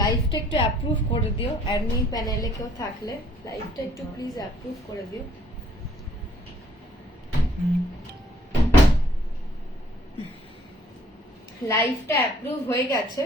লাইভটা একটু অ্যাপ্রুভ করে দিও, অ্যাডমিন প্যানেলে কেউ থাকলে লাইভটা একটু প্লিজ অ্যাপ্রুভ করে দিও। লাইভটা অ্যাপ্রুভ হয়ে গেছে।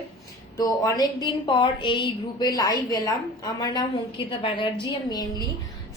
তো অনেকদিন পর এই গ্রুপে লাইভ এলাম। আমার নাম Ankita Banerjee. Mainly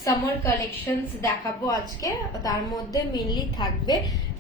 summer collections দেখাবো আজকে। তার মধ্যে মেনলি থাকবে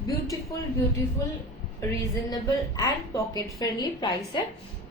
beautiful beautiful reasonable and pocket friendly প্রাইসে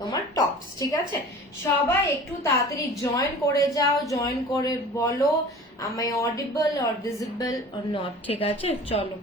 তোমার টপস। ঠিক আছে, সবাই একটু তাড়াতাড়ি জয়েন করে যাও, জয়েন করে বলো আমায় audible or visible or not. ঠিক আছে, চলো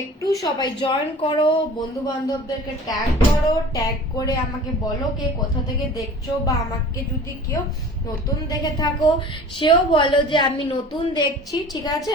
একটু সবাই জয়েন করো, বন্ধু বান্ধবদেরকে ট্যাগ করো, ট্যাগ করে আমাকে বলো কে কোথা থেকে দেখছো, বা আমাকে যদি কেউ নতুন দেখে থাকো সেও বলো যে আমি নতুন দেখছি। ঠিক আছে,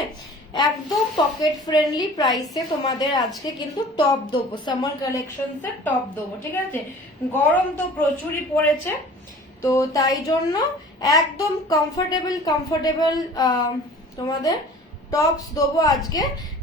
একদম পকেট ফ্রেন্ডলি প্রাইসে তোমাদের আজকে কিন্তু টপ দেবো, সামার কালেকশনস এর টপ দেবো। ঠিক আছে, গরম তো প্রচুরই পড়েছে, তো তাই জন্য একদম কমফোর্টেবল তোমাদের টপস দেবো আজকে।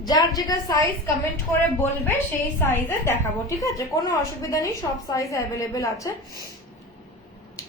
যার যেটা সাইজ কমেন্ট করে বলবে সেই সাইজে দেখাবো। ঠিক আছে, কোনো অসুবিধা নেই, সব সাইজ অ্যাভেলেবেল আছে।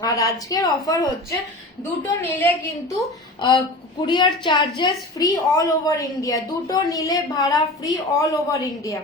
আর আজকের অফার হচ্ছে দুটো নিলে কিন্তু courier charges free all over India. দুটো নিলে ভাড়া ফ্রি অল ওভার ইন্ডিয়া।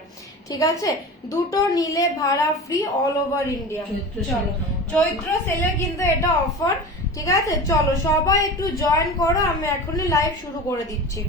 ঠিক আছে, দুটো নিলে ভাড়া ফ্রি অল ওভার ইন্ডিয়া। চলো, চৈত্র সেলে কিন্তু এটা অফার। ঠিক আছে, চলো সবাই একটু জয়েন করো, আমি এখনই লাইভ শুরু করে দিচ্ছি।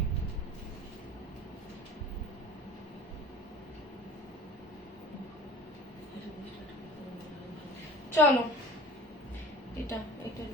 চলো এটা এটা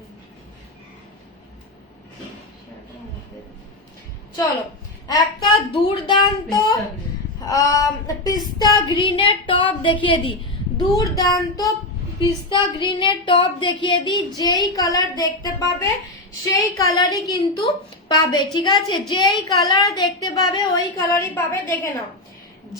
চলো একটা দুর্দান্ত পিস্তা গ্রিনের টপ দেখিয়ে দিই। দুর্দান্ত পিস্তা গ্রিনের টপ দেখিয়ে দিই। যেই কালার দেখতে পাবে সেই কালারই কিন্তু পাবে। ঠিক আছে, যেই কালার দেখতে পাবে ওই কালারই পাবে। দেখে নাও,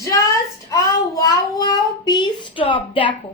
just a wow wow piece top. দেখো,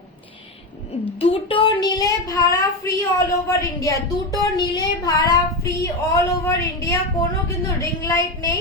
দুটো নিলে ভাড়া ফ্রি অল ওভার ইন্ডিয়া। দুটো নিলে ভাড়া ফ্রি অল ওভার ইন্ডিয়া। কোনো কিন্তু রিং লাইট নেই,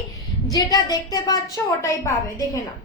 যেটা দেখতে পাচ্ছ ওটাই পাবে। দেখে নাও,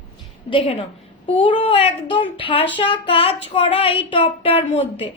দেখে নাও, পুরো একদম ঠাসা কাজ করা এই টপটার মধ্যে,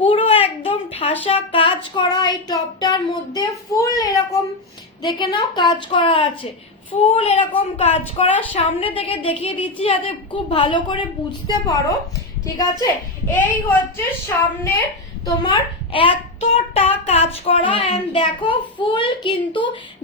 পুরো একদম ঠাসা কাজ করা এই টপটার মধ্যে ফুল এরকম দেখে নাও কাজ করা আছে, ফুল এরকম কাজ করা। সামনে থেকে দেখিয়ে দিচ্ছি যাতে খুব ভালো করে বুঝতে পারো। ঠিক আছে, এই হচ্ছে সামনের তোমার এতটা কাজ করা। এন্ড দেখো ফুল কিন্তু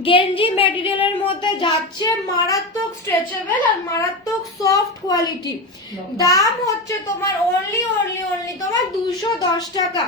গেঞ্জি ম্যাটেরিয়ালের মধ্যে যাচ্ছে, মারাত্মক স্ট্রেচেবল আর মারাত্মক সফট কোয়ালিটি। দাম হচ্ছে তোমার অনলি তোমার 210 টাকা।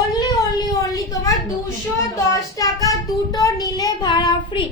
অনলি তোমার 210 টাকা। দুটো নিলে ভাড়া ফ্রি।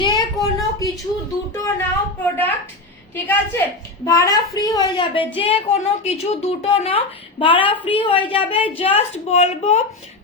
যে কোনো কিছু দুটো নাও প্রোডাক্ট, ঠিক আছে, ভাড়া ফ্রি হয়ে যাবে। যে কোনো কিছু দুটো নাও ভাড়া ফ্রি হয়ে যাবে। জাস্ট বলবো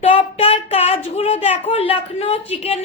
টপটার কাজগুলো দেখো, লখনৌ চিকেন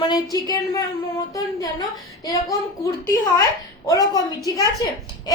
মানে চিকেন মতন যেন এরকম কুর্তি হয় ওরকমই। ঠিক আছে,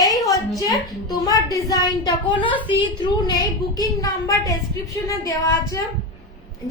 এই হচ্ছে তোমার ডিজাইনটা, কোনো সি থ্রু নেই। বুকিং নাম্বার ডেসক্রিপশনে দেওয়া আছে,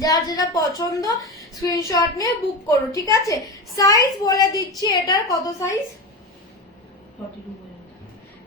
যার যেটা পছন্দ স্ক্রিনশট নিয়ে বুক করো। ঠিক আছে, সাইজ বলে দিচ্ছি, এটার কত সাইজ?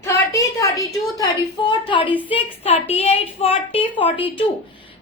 30, 32, 34, 36, 38, 40, 42,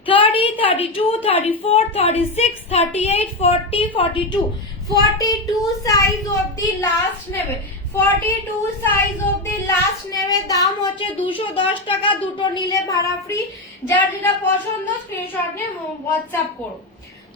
30, 32, 34, 36, 38, 40, 42, 42 সাইজ অবধি লাস্ট নেবে। 42 সাইজ অবধি লাস্ট নেবে। দাম হচ্ছে 210 টাকা। দুটো নিলে ভাড়া ফ্রি। যার যেটা পছন্দ স্ক্রিনশট নিয়ে হোয়াটসঅ্যাপ করো।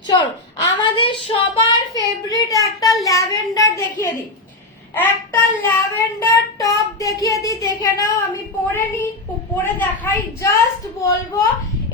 চলো আমাদের সবার ফেভারিট একটা ল্যাভেন্ডার দেখিয়ে দিই। একটা ল্যাভেন্ডার টপ দেখিয়ে দিই, দেখে নাও। আমি পরে নি, পরে দেখাই। জাস্ট বলবো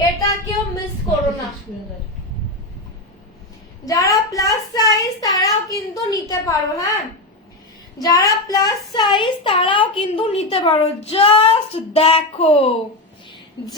এটা কেউ মিস করো না। যারা প্লাস সাইজ তারাও কিন্তু নিতে পারো। হ্যাঁ, যারা প্লাস সাইজ তারাও কিন্তু নিতে পারো। জাস্ট দেখো,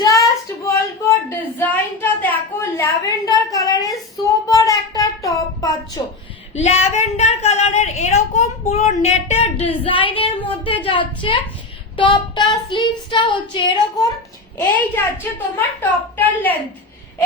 জাস্ট বলবো ডিজাইনটা দেখো। ল্যাভেন্ডার কালারের সোবার একটা টপ পাচ্ছ। ল্যাভেন্ডার কালারের এরকম পুরো নেটের ডিজাইনের মধ্যে যাচ্ছে টপটা। স্লিভসটা হচ্ছে এরকম, এই যাচ্ছে তোমার টপটার লেন্থ,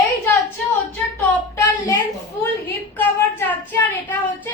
এই যাচ্ছে হচ্ছে টপটার লেন্থ, ফুল হিপ কভার যাচ্ছে। আর এটা হচ্ছে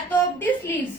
এত অবধি স্লিভস।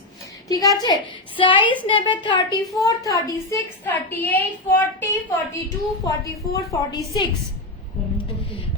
ঠিক আছে, সাইজ নেবে 34, 36, 38, 40, 42, 44, 46।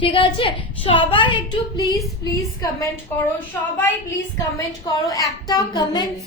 ঠিক আছে, সবাই একটু প্লিজ প্লিজ কমেন্ট করো, সবাই প্লিজ কমেন্ট করো। একটা কমেন্টস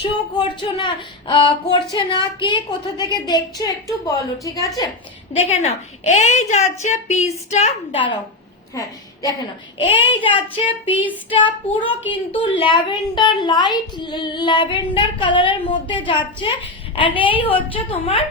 শো করছে না, কে কোথা থেকে দেখছো একটু বলো, ঠিক আছে? দেখে নাও, এই যাচ্ছে পিসটা, দাঁড়াও, হ্যাঁ দেখে নাও, এই যাচ্ছে পিসটা পুরো কিন্তু ল্যাভেন্ডার, লাইট ল্যাভেন্ডার কালারের মধ্যে যাচ্ছে। এন্ড এই হচ্ছে তোমার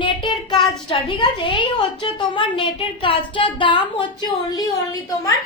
নেটের কাজটা, ঠিক আছে? এই হচ্ছে তোমার নেটের কাজটা। দাম হচ্ছে অনলি তোমার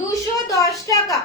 210 টাকা।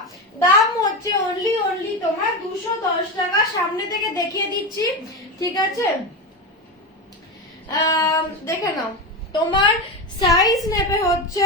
দাম হচ্ছে অনলি তোমার 210 টাকা। সামনে থেকে দেখিয়ে দিচ্ছি, ঠিক আছে? দেখে নাও, তোমার সাইজ নেবে হচ্ছে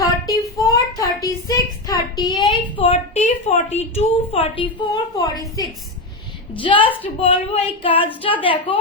34, 36, 38, 40, 42, 44, 46। জাস্ট বলবো এই কাজটা দেখো,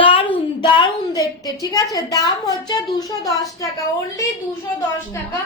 দারুন দারুন দেখতে, ঠিক আছে? দাম হচ্ছে 210 টাকা, অনলি 210 টাকা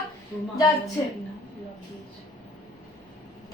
যাচ্ছে।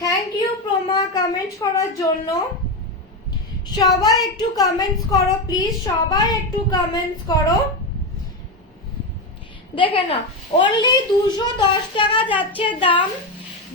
থ্যাংক ইউ প্রমা কমেন্ট করার জন্য। সবাই একটু কমেন্টস করো প্লিজ, সবাই একটু কমেন্টস করো। দেখে না, অনলি 210 টাকা যাচ্ছে দাম।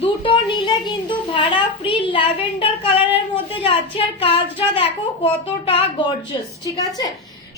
দুটো নিলে কিন্তু ভাড়া ফ্রি, ল্যাভেন্ডার কালারের মধ্যে যাচ্ছে। আর কাজটা দেখো কতটা গর্জিয়াস, ঠিক আছে?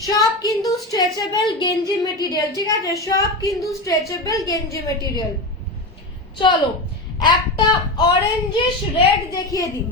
সব কিন্তু স্ট্রেচেবল গেঞ্জি মেটেরিয়াল, ঠিক আছে? সব কিন্তু স্ট্রেচেবল গেঞ্জি মেটেরিয়াল। চলো একটা অরেঞ্জিশ রেড দেখিয়ে দিই,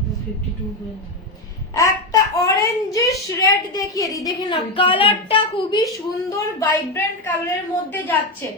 একটা অরেঞ্জিশ রেড দেখিয়ে দিই। দেখে না, কালারটা খুবই সুন্দর ভাইব্রেন্ট কালারের মধ্যে যাচ্ছে।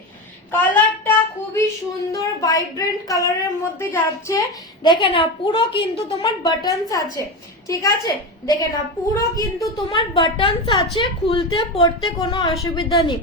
কালারটা খুবই সুন্দর ভাইব্রেন্ট কালারের মধ্যে যাচ্ছে। দেখে না, পুরো কিন্তু তোমার বাটনস আছে, ঠিক আছে? দেখে না, পুরো কিন্তু তোমার বাটনস আছে, খুলতে পড়তে কোনো অসুবিধা নেই।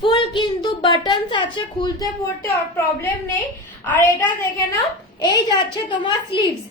ফুল কিন্তু বাটনস আছে, খুলতে পড়তে প্রবলেম নেই। আর এটা দেখে নাও, এই যাচ্ছে তোমার স্লিভস,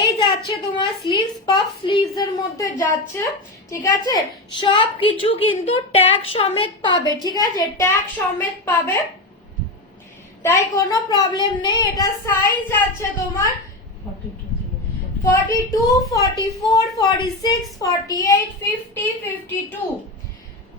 এই যাচ্ছে তোমার স্লিভস, পাফ স্লিভস এর মধ্যে যাচ্ছে, ঠিক আছে? সব কিছু কিন্তু ট্যাগ সমেত পাবে, ঠিক আছে? ট্যাগ সমেত পাবে, তাই কোনো প্রবলেম নেই। এটা সাইজ আছে তোমার 42, 44, 46, 48, 50, 52,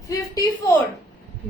54,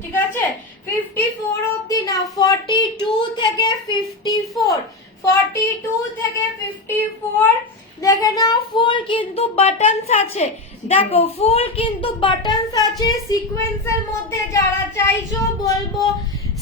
ঠিক আছে? 54 অবধি না, 42 থেকে 54, 42 থেকে 54। দেখে নাও, ফুল কিন্তু বাটনস আছে, দেখো ফুল কিন্তু বাটনস আছে। সিকোয়েন্সের মধ্যে যারা চাইছো বলবো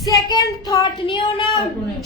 সেকেন্ড থট নিও না,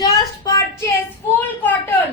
জাস্ট পারচেজ। ফুল কটন,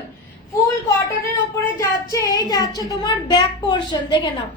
ফুল কটনের উপরে যাচ্ছে। এই যাচ্ছে তোমার ব্যাক পোর্শন, দেখে নাও,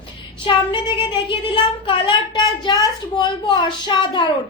সামনে থেকে দেখিয়ে দিলাম। কালারটা জাস্ট বলবো অসাধারণ,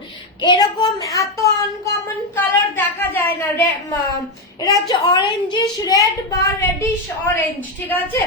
এরকম এত আনকমন কালার দেখা যায় না। এটা হচ্ছে অরেঞ্জিশ রেড বা রেডিশ অরেঞ্জ, ঠিক আছে?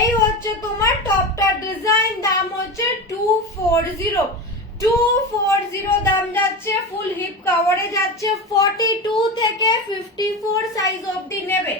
এই হচ্ছে তোমার টপটার ডিজাইন। দাম হচ্ছে 240, 240 দাম যাচ্ছে। ফুল হিপ কভারে যাচ্ছে। 42 থেকে 54 সাইজ অবধি নেবে।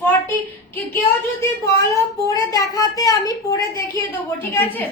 40 কেউ যদি বলো পরে দেখাতে, আমি পরে দেখিয়ে দেবো, ঠিক আছে?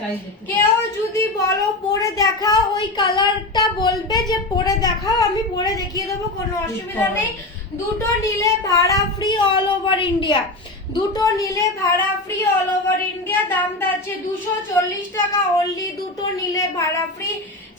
কেউ যদি বলো পরে দেখাও, ওই কালারটা বলবে যে পরে দেখাও, আমি পরে দেখিয়ে দেবো, কোনো অসুবিধা নেই। দুটো নিলে ভাড়া ফ্রি অল ওভার ইন্ডিয়া, দুটো নিলে ভাড়া ফ্রি অল ওভার ইন্ডিয়া। দাম যাচ্ছে 240 টাকা অনলি, দুটো নিলে ভাড়া ফ্রি।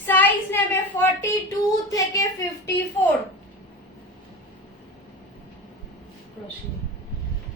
সাইজ নেবে 42 থেকে 54।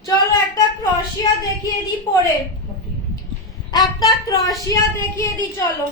চলো একটা ক্রশিয়া দেখিয়ে দিই পরে, একটা ক্রশিয়া দেখিয়ে দিই। চলো,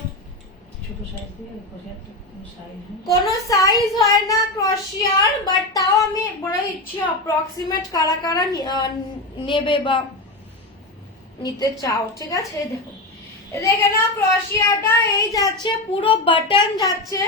কোন সাইজ হয় না ক্রশিয়ার, বাট তাও আমি বলে দিচ্ছি অ্যাপ্রক্সিমেট কারা কারা নেবে বা নিতে চাও, ঠিক আছে? দেখো, দেখে নাও ক্রশিয়াটা। এই যাচ্ছে পুরো বাটন যাচ্ছে,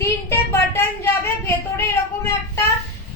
3টে বাটন যাবে। ভেতরে এরকম একটা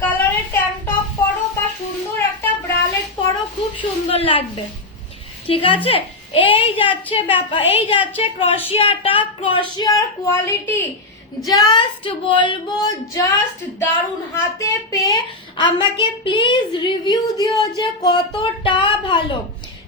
কালারের ট্যাঙ্ক টপ পরো বা সুন্দর একটা ব্রালেট পরো, খুব সুন্দর লাগবে, ঠিক আছে? এই যাচ্ছে ব্যাপার, এই যাচ্ছে ক্রশিয়াটা। ক্রশিয়ার কোয়ালিটি জাস্ট বলবো জাস্ট দারুন। হাতে পেয়ে আমাকে প্লিজ রিভিউ দিও যে কতটা ভালো,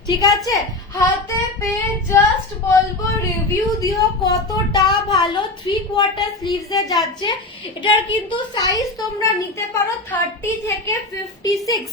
ঠিক আছে? হাতে পেয়ে জাস্ট বলবো রিভিউ দিও কতটা ভালো। 3/4 স্লিভস এ যাচ্ছে। এটার কিন্তু সাইজ তোমরা নিতে পারো 30 থেকে 56,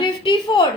54,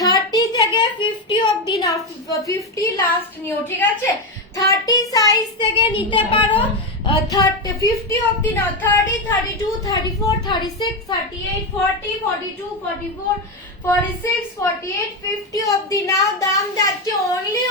30 থেকে 50 অবধি না, 50 লাস্ট নিও, ঠিক আছে? 30 সাইজ থেকে নিতে পারো, 50 অব্দি নাও, 30, 32, 34, 36, 38, 40, 42, 44, 46, 48, 50 অব্দি নাও। দাম যাচ্ছে only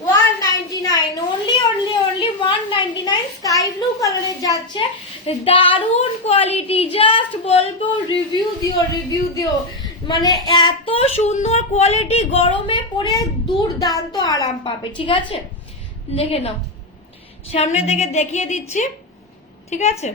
199, only 199। স্কাই ব্লু কালারের যাচ্ছে, দারুন কোয়ালিটি, জাস্ট বলবো রিভিউ দিও, মানে এত সুন্দর কোয়ালিটি, গরমে পরে দুর্দান্ত আরাম পাবে। ঠিক আছে, দেখে নাও, সামনে থেকে দেখিয়ে দিচ্ছি। ঠিক আছে,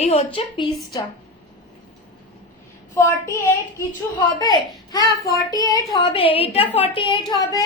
এই হচ্ছে পিসটা। 48 কিছু হবে? হ্যাঁ 48 হবে, এইটা 48 হবে,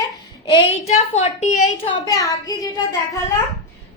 এইটা 48 হবে। আগে যেটা দেখালাম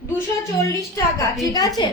240 টাকা। ঠিক আছে,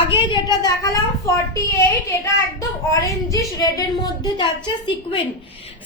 আগে যেটা দেখালাম 48, এটা একদম অরেঞ্জিশ রেড এর মধ্যে যাচ্ছে,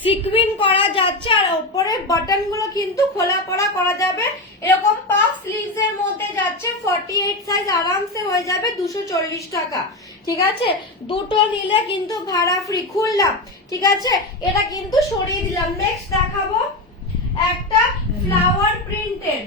সিকুইন করা যাচ্ছে, আর উপরের বাটন গুলো কিন্তু খোলা পড়া করা যাবে। এরকম পাফ স্লিভস এর মধ্যে যাচ্ছে, 48 সাইজ আরামসে হয়ে যাবে 240 টাকা। ঠিক আছে, দুটো নিলে কিন্তু ভাড়া ফ্রি। খুললাম, ঠিক আছে, এটা কিন্তু সরিয়ে দিলাম। নেক্সট দেখাবো একটা ফ্লাওয়ার প্রিন্টের,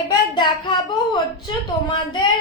এবার দেখাবো হচ্ছে তোমাদের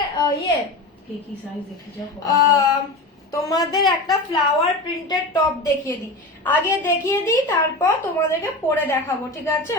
তোমাদের একটা ফ্লাওয়ার প্রিন্টের টপ দেখিয়ে দিই। আগে দেখিয়ে দিই, তারপর তোমাদেরকে পরে দেখাবো। ঠিক আছে,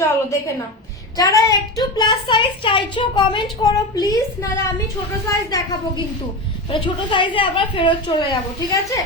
চলো দেখে নাও। যারা একটু প্লাস সাইজ চাইছো কমেন্ট করো প্লিজ, নাহলে আমি ছোট সাইজ দেখাবো, কিন্তু মানে ছোট সাইজে আবার ফেরত চলে যাবো। ঠিক আছে,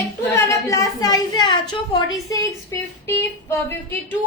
একটু যারা প্লাস সাইজে আছো 46, 50, 52,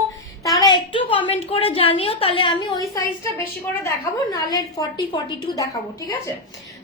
তারা একটু কমেন্ট করে জানিও, তাহলে আমি ওই সাইজটা বেশি করে দেখাবো, নাহলে 40, 42 দেখাবো। ঠিক আছে,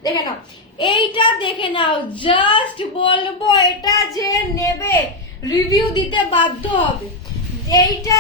দেখে নাও, এইটা দেখে নাও, জাস্ট বলবো এটা যে নেবে রিভিউ দিতে বাধ্য হবে, এইটা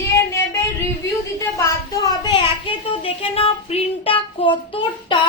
যে নেবে রিভিউ দিতে বাধ্য হবে। একে তো দেখে নাও প্রিন্টটা কতটা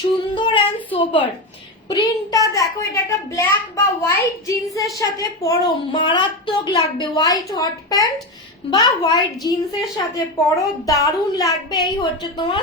সুন্দর এন্ড সোবার, প্রিন্টটা দেখো, এটা একটা ব্ল্যাক বা হোয়াইট জিন্সের সাথে পরো, মারাত্মক লাগবে। হোয়াইট হট প্যান্ট বা হোয়াইট জিন্সের সাথে পরো, দারুণ লাগবে। এই হচ্ছে তোমার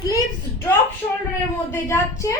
স্লিভস, ড্রপ শোল্ডারের মধ্যে যাচ্ছে,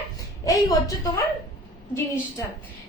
এই হচ্ছে তোমার জিনিসটা।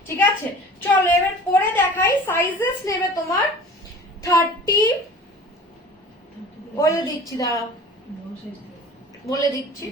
ঠিক আছে, চলো এবার পরে দেখাই। সাইজেস নেবে তোমার 30, বলে দিচ্ছি, দাঁড়াও বলে দিচ্ছি,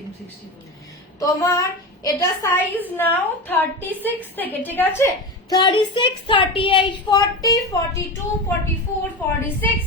তোমার এটা সাইজ নাও 36 থেকে। ঠিক আছে, 36, 38, 40, 42, 44, 46,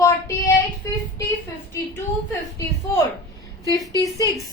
48, 50, 52, 54, 56।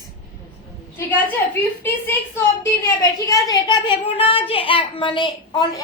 ঠিক আছে, 56 অবধি নেবে। ঠিক আছে, এটা ভেবো না যে মানে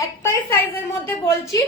একটাই সাইজের মধ্যে বলছি,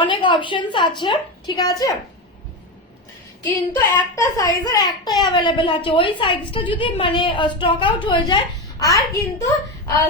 অনেক অপশনস আছে। ঠিক আছে, কিন্তু একটা সাইজের একটাই অ্যাভেলেবেল আছে, ওই সাইজটা যদি মানে স্টক আউট হয়ে যায় আর কিন্তু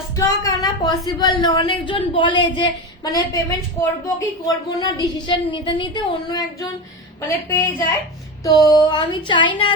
স্টক আনা পসিবল না। অনেকজন বলে যে মানে পেমেন্ট করব কি করব না, ডিসিশন নিতে নিতে অন্য একজন মানে পেয়ে যায়। তো আমি চাই না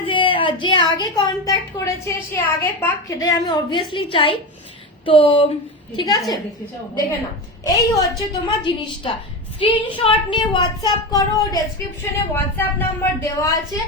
যে আগে কন্ট্যাক্ট করেছে সে আগে পাক, সেটাই আমি অবভিয়াসলি চাই। তো ঠিক আছে, দেখে না, এই হচ্ছে তোমার জিনিসটা। স্ক্রিনশট নিয়ে হোয়াটসঅ্যাপ করো, ডেসক্রিপশনে হোয়াটসঅ্যাপ নাম্বার দেওয়া আছে।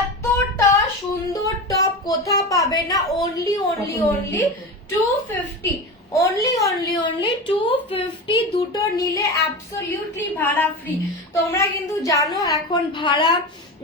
এতটা সুন্দর টপ কোথাও পাবে না, অনলি 250, অনলি 250। দুটো নিলে অ্যাবসলিউটলি ভাড়া ফ্রি। তোমরা কিন্তু জানো এখন ভাড়া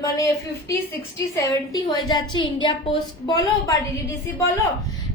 মানে 50, 60, 70 হয়ে যাচ্ছে, ইন্ডিয়া পোস্ট বলো বা ডিডিডিসি বলো।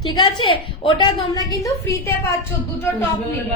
ঠিক আছে, ওটা তোমরা কিন্তু ফ্রিতে পাচ্ছ দুটো টপ নিলে।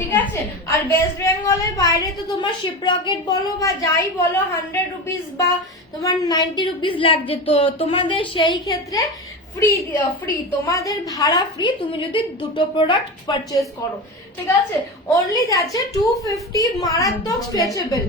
ঠিক আছে, আর ওয়েস্ট বেঙ্গলের বাইরে তো তোমার শিপ রকেট বলো বা যাই বলো 100 রুপিস বা তোমার 90 রুপিস লাগছে, তো তোমাদের সেই ক্ষেত্রে ফ্রি, তোমাদের ভাড়া ফ্রি, তুমি যদি দুটো প্রোডাক্ট পারচেজ করো। ঠিক আছে, অনলি যাচ্ছে 250, মারাত্মক স্ট্রেচেবল।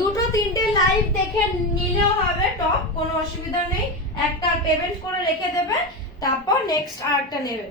দুটো তিনটে লাইভ দেখে নিলেও হবে টপ, কোনো অসুবিধা নেই। একটা পেমেন্ট করে রেখে দেবে, তারপর নেক্সট আরেকটা নেবে।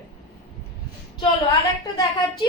চলো আর একটা দেখাচ্ছি,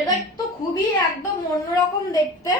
এটা তো খুবই একদম অন্যরকম দেখতে।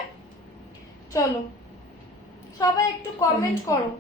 চলো সবাই একটু কমেন্ট করো,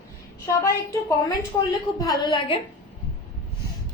সবাই একটু কমেন্ট করলে খুব ভালো লাগে।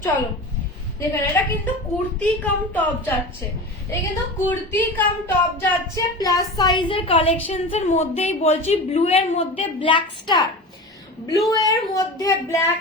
চলো দেখেন, এটা কিন্তু কুর্তি কাম টপ যাচ্ছে, এটা কিন্তু কুর্তি কাম টপ যাচ্ছে, প্লাস সাইজের কালেকশনস এর মধ্যেই বলছি। ব্লু এর মধ্যে ব্ল্যাক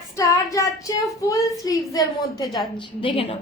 স্টার যাচ্ছে, ফুল স্লিভস এর মধ্যে যাচ্ছে, দেখে নাও।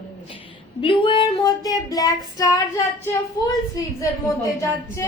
ব্লু এর মধ্যে ব্ল্যাক স্টার যাচ্ছে, ফুল স্লিভস এর মধ্যে যাচ্ছে,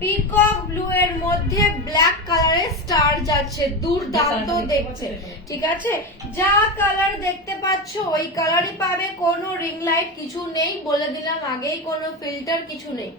পিকক ব্লু এর মধ্যে ব্ল্যাক কালারের স্টার যাচ্ছে, দুর্দান্ত দেখছে। ঠিক আছে, যা কালার দেখতে পাচ্ছ ওই কালারই পাবে, কোনো রিং লাইট কিছু নেই, বলে দিলাম আগেই, কোনো ফিল্টার কিছু নেই।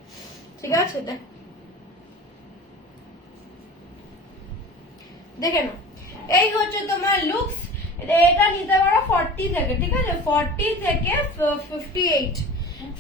ঠিক আছে, দেখে নাও, এই হচ্ছে তোমার লুকস। এটা নিতে পারো 40 থেকে, ঠিক আছে, 40 থেকে 58,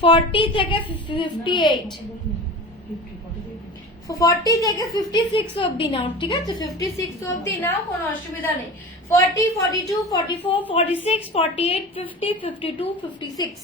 40 থেকে 58, 40 থেকে 56 অবধি নাও, ঠিক আছে, 56 অবধি নাও, কোনো অসুবিধা নেই। 40, 42, 44, 46, 48, 50, 52, 56,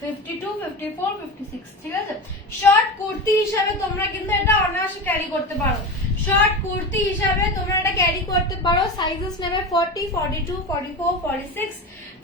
52, 54, 56, ঠিক আছে। শর্ট কুর্তি হিসাবে তোমরা কিন্তু এটা অনায়াসে ক্যারি করতে পারো, শর্ট কুর্তি হিসাবে তোমরা এটা ক্যারি করতে পারো। সাইজেস নেবে 40, 42, 44, 46,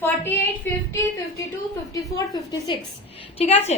48, 50, 52, 54, 56, ঠিক আছে।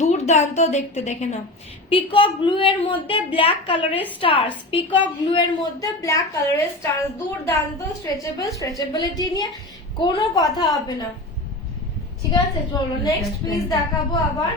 দুর্দান্ত দেখতে, দেখে নাও। পিকক ব্লু এর মধ্যে ব্ল্যাক কালারের স্টার্স, পিকক ব্লু এর মধ্যে ব্ল্যাক কালারের স্টার্স, দুর্দান্ত। স্ট্রেচেবল, স্ট্রেচেবিলিটি নিয়ে কোনো কথা হবে না, ঠিক আছে। চলো নেক্সট পিস দেখাবো। আবার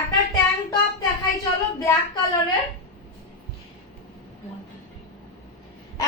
একটা ট্যাঙ্ক টপ দেখাই, চলো, ব্ল্যাক কালারের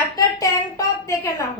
একটা ট্যাঙ্ক টপ দেখে নাও,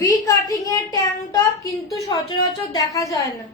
ভি কাটিং এর ট্যাঙ্ক টপ, কিন্তু সচরাচর দেখা যায় না।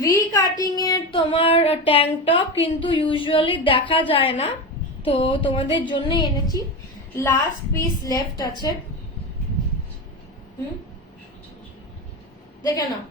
ভি কাটিং এর তোমার ট্যাঙ্ক টপ কিন্তু ইউজুয়ালি দেখা যায় না, তো তোমাদের জন্য এনেছি। লাস্ট পিস লেফট আছে, দেখে নাও।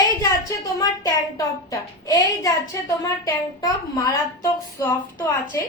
এই যাচ্ছে তোমার ট্যাঙ্ক টপটা, এই যাচ্ছে তোমার ট্যাঙ্ক টপ, মারাত্মক সফট তো আছে।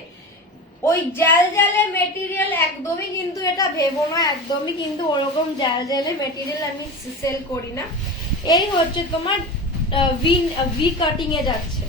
ওই জ্যাল জ্যালে মেটেরিয়াল একদমই কিন্তু এটা ভেবো না, একদমই কিন্তু ওরকম জ্যাল জ্যালে মেটেরিয়াল আমি সেল করি না। এই হচ্ছে তোমার ভি কাটিং এ যাচ্ছে,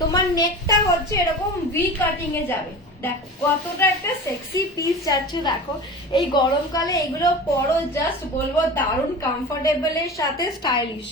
তোমার নেকটা হচ্ছে এরকম ভি কাটিং এ যাবে। দেখো কতটা একটা সেক্সি পিস যাচ্ছে, দেখো এই গরমকালে এগুলো পরো, জাস্ট বলবো দারুণ কমফোর্টেবল এর সাথে স্টাইলিশ,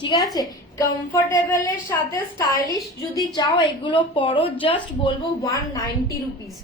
ঠিক আছে। কমফোর্টেবল এর সাথে স্টাইলিশ যদি চাও এগুলো পরো, জাস্ট বলবো 190 রুপিস,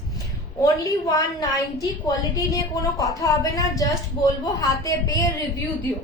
অনলি 190। কোয়ালিটি নিয়ে কোনো কথা হবে না, জাস্ট বলবো হাতে পেয়ে রিভিউ দিও,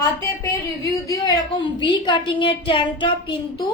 হাতে পেয়ে রিভিউ দিও। এরকম ভি কাটিং এর ট্যাঙ্ক টপ কিন্তু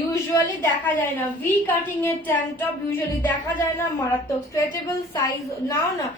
ইউজুয়ালি দেখা যায় না, ভি কাটিং এর ট্যাঙ্ক টপ ইউজুয়ালি দেখা যায় না। মারাত্মক স্ট্রেচেবল, সাইজ নাও না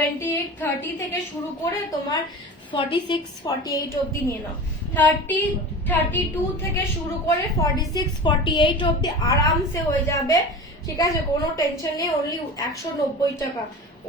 28, 30 থেকে শুরু করে তোমার 46, 48 অবধি নিয়ে নাও। 30, 32 থেকে শুরু করে 46, 48 অবধি আরামসে হয়ে যাবে, ঠিক আছে, কোনো টেনশন নেই। অনলি 190 টাকা,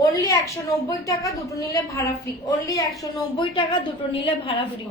অনলি 190 টাকা, দুটো নিলে ভাড়া ফ্রি, অনলি 190 টাকা, দুটো নিলে ভাড়া ফ্রি।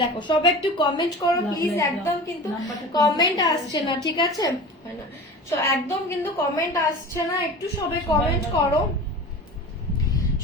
দেখো সব একটু কমেন্ট করো প্লিজ, একদম কিন্তু কমেন্ট আসছে না, ঠিক আছে, একদম কিন্তু কমেন্ট আসছে না, একটু সবাই কমেন্ট করো,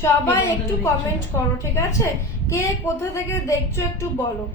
সবাই একটু কমেন্ট করো, ঠিক আছে। কে কোথা থেকে দেখছো একটু বলো।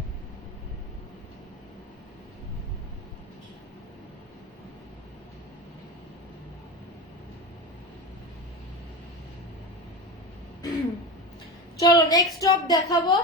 চলো নেক্সট টপ দেখাবো।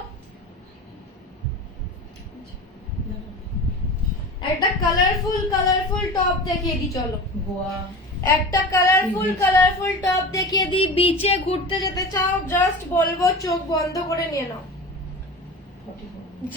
একটা কালারফুল টপ দেখিয়ে দিই, চলো একটা কালারফুল টপ দেখিয়ে দিই। বিচে ঘুরতে যেতে চাও, জাস্ট বলবো চোখ বন্ধ করে নিয়ে নাও,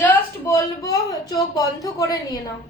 জাস্ট বলবো চোখ বন্ধ করে নিয়ে নাও।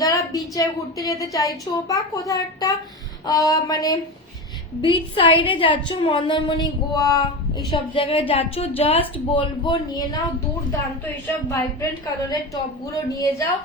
যারা বিচে ঘুরতে যেতে চাইছো বা কোথাও একটা মানে বিচ সাইডে যাচ্ছ, মন্দারমণি, গোয়া এইসব জায়গায় যাচ্ছ, জাস্ট বলবো নিয়ে নাও, দুর্দান্ত এইসব ভাইব্রেন্ট কালারের টপ গুলো নিয়ে যাও,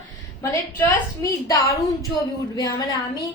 মানে ট্রাস্ট মি দারুণ ছবি উঠবে। মানে আমি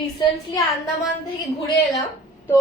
রিসেন্টলি আন্দামান থেকে ঘুরে এলাম, তো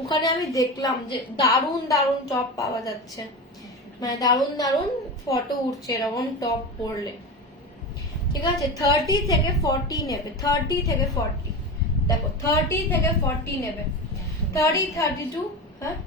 ওখানে আমি দেখলাম যে দারুণ দারুণ টপ পাওয়া যাচ্ছে, মানে দারুণ দারুণ ফটো উঠছে এরকম টপ পরলে, ঠিক আছে। 30 থেকে 40 নেবে, 30 থেকে 40, দেখো 30 থেকে 40 নেবে, 30, 32, হ্যাঁ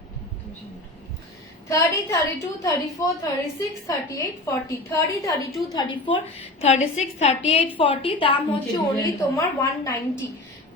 30, 32, 34, 36, 38, 40, 30, 32, 34, 36, 38, 40। দাম হচ্ছে অনলি তোমার 190,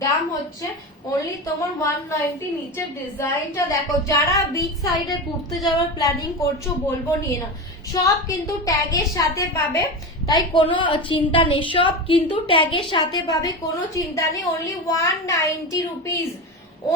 দাম হচ্ছে অনলি তোমার 190। নিচের ডিজাইনটা দেখো, যারা বিচ সাইডে ঘুরতে যাওয়ার প্ল্যানিং করছো বলবো নিয়ে নাও, সব কিন্তু ট্যাগের সাথে পাবে, তাই কোনো চিন্তা নেই, সব কিন্তু ট্যাগের সাথে পাবে, কোনো চিন্তা নেই। Only 190 rupees,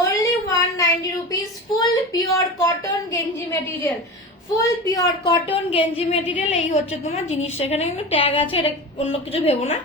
only 190 rupees, full pure cotton গেঞ্জি মেটেরিয়াল, ফুল পিওর কটন গেঞ্জি মেটেরিয়াল। এই হচ্ছে তোমার জিনিসটা, এখানে কিন্তু ট্যাগ আছে, এটা অন্য কিছু ভেবো না,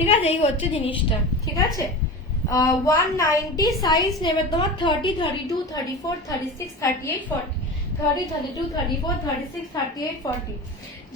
ঠিক আছে, এই হচ্ছে জিনিসটা। ঠিক আছে, 190 সাইজ নেবে তোমার 30, 32, 34, 36, 38, 40, 30, 32, 34, 36, 38, 40।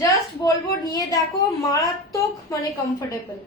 জাস্ট বলবো নিয়ে দেখো, মারাত্মক মানে কমফোর্টেবল।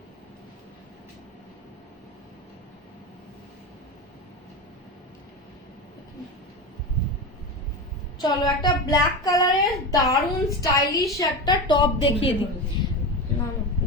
চলো একটা ব্ল্যাক কালারের দারুন স্টাইলিশ একটা টপ দেখিয়ে দিই।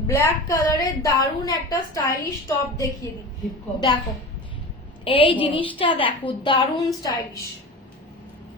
ব্ল্যাক কালারের দারুন একটা স্টাইলিশ টপ দেখিয়ে দিই। দেখো এই জিনিসটা দেখো, দারুন স্টাইলিশ।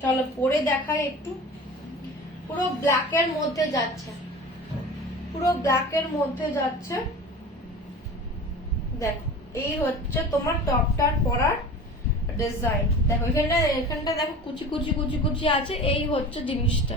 চলো পরে দেখাই একটু। পুরো ব্ল্যাকের মধ্যে যাচ্ছে, পুরো ব্ল্যাকের মধ্যে যাচ্ছে। দেখো এই হচ্ছে তোমার টপটার পরার ডিজাইন। দেখো এখানটা দেখো কুচি কুচি কুচি কুচি আছে। এই হচ্ছে জিনিসটা,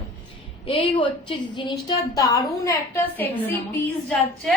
এই হচ্ছে জিনিসটা। দারুন একটা সেক্সি পিস যাচ্ছে।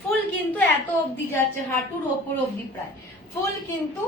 ফুল কিন্তু এত অবধি যাচ্ছে, হাঁটুর ওপর অবধি প্রায় ফুল, কিন্তু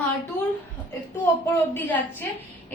হাঁটুর একটু ওপর অবধি যাচ্ছে।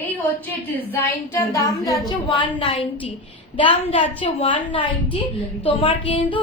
এই হচ্ছে ডিজাইনটা। দাম যাচ্ছে 190, দাম যাচ্ছে 190। তোমার কিন্তু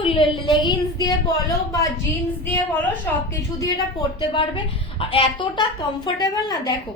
লেগিংস দিয়ে বলো বা জিন্স দিয়ে বলো, সবকিছু দিয়ে এটা পরতে পারবে। আর এতটা কমফোর্টেবল না, দেখো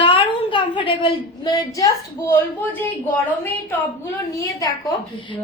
দারুন কমফোর্টেবল। মানে জাস্ট বলবো যে এই গরমে টপ গুলো নিয়ে দেখো,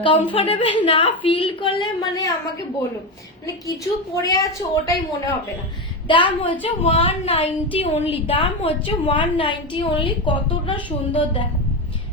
কমফোর্টেবল না ফিল করলে মানে আমাকে বলো, মানে কিছু পরে আছে ওটাই মনে হবে না। দাম হচ্ছে 190 অনলি, দাম হচ্ছে 190 অনলি। কতটা সুন্দর দেখো।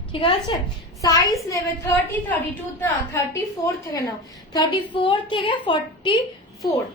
ঠিক আছে, সাইজ নেবে 30, 32 না 34 থেকে নাও, 34 থেকে 44,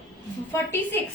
46।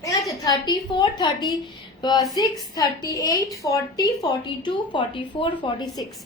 ঠিক আছে, 34, 36, 38, 40, 42, 44, 46,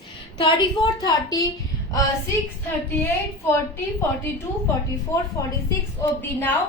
34, 36, 38, 40, 42, 44, 46 অবধি নাও।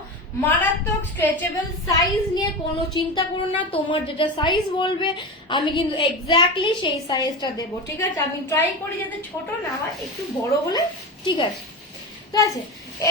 মারাত্মক স্ট্রেচেবল সাইজ নিয়ে কোনো চিন্তা করো না, তোমার যেটা সাইজ বলবে আমি কিন্তু এক্স্যাক্টলি সেই সাইজটা দেবো। ঠিক আছে, আমি ট্রাই করি যাতে ছোট না হয়, একটু বড় হলে ঠিক আছে। ঠিক আছে,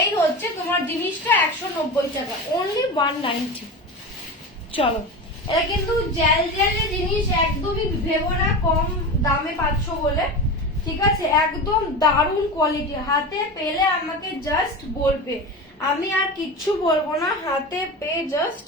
এই হচ্ছে তোমার জিনিসটা 190 টাকা অনলি, 190। চলো, এটা কিন্তু জেল জেলের জিনিস, একদমই ভেবো না কম দামে পাচ্ছ বলে। ঠিক আছে, একদম দারুণ কোয়ালিটি। হাতে পেলে আমাকে জাস্ট বলবে, আমি আর কিচ্ছু বলবো না, হাতে পেয়ে জাস্ট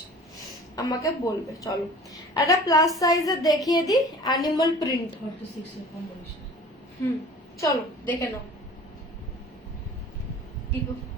আমাকে বলবে। চলো একটা প্লাস সাইজে দেখিয়ে দিই, অ্যানিমাল প্রিন্ট। চলো দেখে নাও।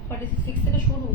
46 থেকে শুরু,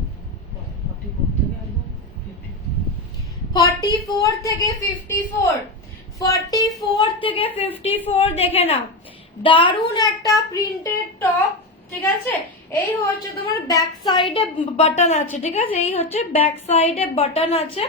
44 থেকে 54, 44 থেকে 54 দেখে নাও। দারুন একটা প্রিন্টেড টপ। ঠিক আছে, এই হচ্ছে তোমার ব্যাক সাইডে বাটন আছে। ঠিক আছে, এই হচ্ছে ব্যাক সাইডে বাটন আছে।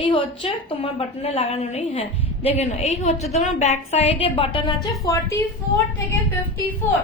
এই হচ্ছে তোমার বাটনে লাগানো নেই, হ্যাঁ দেখে নাও। এই হচ্ছে তোমার ব্যাক সাইডে বাটন আছে। 44 থেকে 54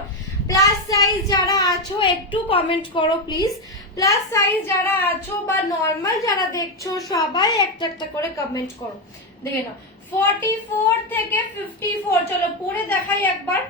প্লাস সাইজ যারা আছো একটু কমেন্ট করো প্লিজ। প্লাস সাইজ যারা আছো বা নর্মাল যারা দেখছো সবাই একটা একটা করে কমেন্ট করো। দেখে নাও 44 থেকে 54। চলো পরে দেখাই একবার।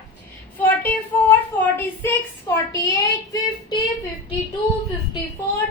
44, 46, 48, 50, 52, 54,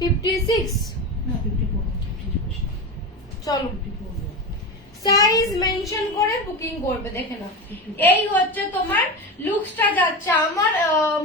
56। চলো সাইজ মেনশন করে বুকিং করবে। দেখে নাও, এই হচ্ছে তোমার লুকসটা যাচ্ছে। আমার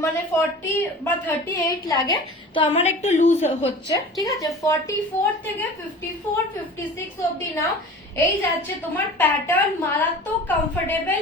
মানে 40 বা 38 লাগে, তো আমার একটু লুজ হচ্ছে। ঠিক আছে, 44 থেকে 54, 56 অবধি নাও। এই যাচ্ছে তোমার প্যাটার্ন, মারাত্মক কমফোর্টেবল।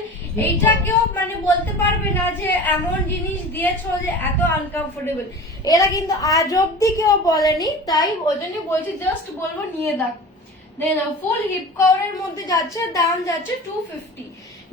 এইটাকেও মানে বলতে পারবে না যে এমন জিনিস দিয়েছো যে এত আনকমফোর্টেবল। এরা কিন্তু আজ অব্দি কেউ বলেনি, তাই ওই জন্য বলছি, জাস্ট বলবো নিয়ে দেখো। ফুল হিপ কভারের মধ্যে যাচ্ছে, দাম যাচ্ছে 250,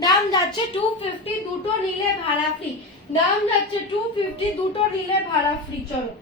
দাম যাচ্ছে 250। দুটো নিলে ভাড়া ফ্রি, দাম যাচ্ছে 250, দুটো নিলে ভাড়া ফ্রি। চলো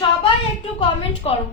সবাই একটু কমেন্ট করো।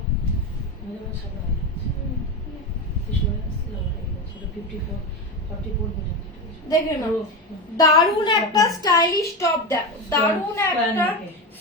দেখে নাও, দারুন একটা স্টাইলিশ টপ। দেখো দারুন একটা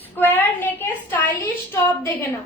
স্কোয়ার নেকে স্টাইলিশ টপ। দেখে নাও,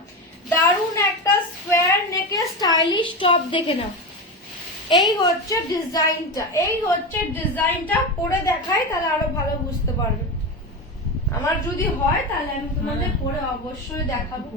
দারুন একটা স্কোয়ার নেকে স্টাইলিশ টপ। দেখে নাও, এই হচ্ছে ডিজাইনটা, এই হচ্ছে ডিজাইনটা। পরে দেখাই তাহলে আরো ভালো বুঝতে পারবে। আমার যদি হয় তাহলে আমি তোমাদের পরে অবশ্যই দেখাবো,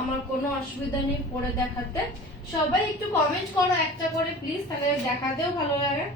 আমার কোনো অসুবিধা নেই পরে দেখাতে। সবাই একটু কমেন্ট করো একটা করে প্লিজ, তাহলে দেখাতেও ভালো লাগে।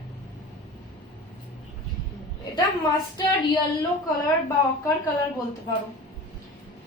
এটা মাস্টার্ড ইয়েলো কালার বা অকার কালার বলতে পারো।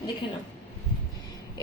দেখে নাও,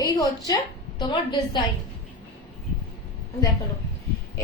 এই হচ্ছে তোমার ডিজাইন, দেখো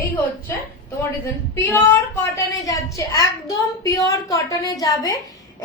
এই হচ্ছে তোমার ডিজাইন। পিওর কটনে যাচ্ছে, একদম পিওর কটনে যাবে।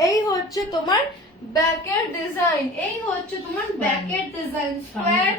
এই হচ্ছে তোমার ব্যাকের ডিজাইন, এই হচ্ছে তোমার ব্যাকের ডিজাইন, স্কোয়ার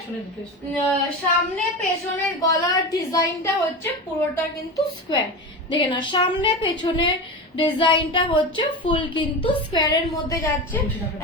সামনে পেছনের গলার ডিজাইনটা হচ্ছে পুরোটা কিন্তু স্কোয়ার। দেখে না, সামনে পেছনের ডিজাইনটা হচ্ছে ফুল কিন্তু স্কোয়ারের মধ্যে যাচ্ছে।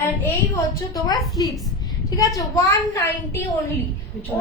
এন্ড এই হচ্ছে তোমার স্লিভস, ঠিক আছে, 190 অনলি,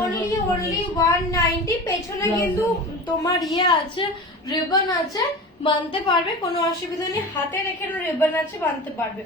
অনলি 190। পেছনে কিন্তু তোমার ইয়ে আছে, রিবন আছে, বানতে পারবে, কোনো অসুবিধা নেই। হাতে রেখে রিবন আছে, বানতে পারবে,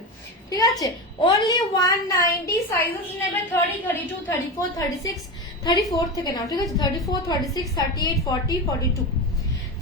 ঠিক আছে। অনলি 190। সাইজেস নেবে 30, 32, 34, 36, 34 থেকে নাও, ঠিক আছে। 34, 36, 38, 40, 42,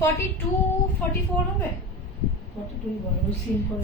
42, 44 হবে,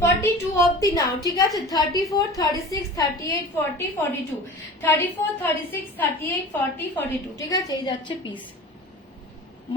42 অবধি নাও, ঠিক আছে। 34, 36, 38, 40, 42, 34, 36, 38, 40, 42, ঠিক আছে। এই যাচ্ছে পিস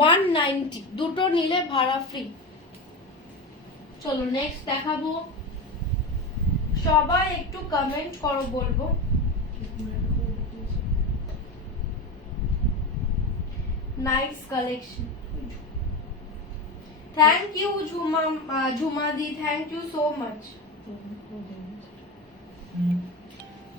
190, দুটো নিলে ভাড়া ফ্রি। চলো নেক্সট দেখাবো, সবাই একটু কমেন্ট করো, বলবো। Nice collection, thank you Jhumadi, thank you so much.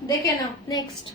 দেখে নাও নেক্সট।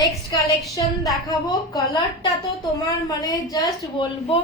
নেক্সট কালেকশন দেখাবো। কালারটা তো তোমার মানে জাস্ট বলবো,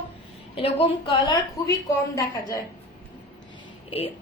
এরকম কালার খুবই কম দেখা যায়।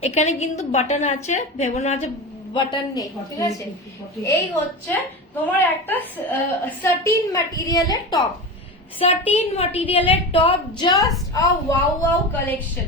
এখানে কিন্তু বাটন আছে, ভেবো না আছে বাটন নেই, ঠিক আছে। এই হচ্ছে তোমার একটা সাটিন ম্যাটেরিয়ালের টপ, সাটিন ম্যাটেরিয়ালের top, just a wow wow collection.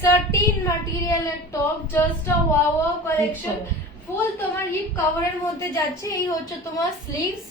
Satin ম্যাটেরিয়ালের top, just a wow wow collection. Full তোমার হিপ কভারের মধ্যে যাচ্ছে। এই হচ্ছে তোমার স্লিভস,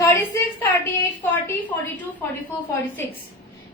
36, 38, 40, 42, 44, 46,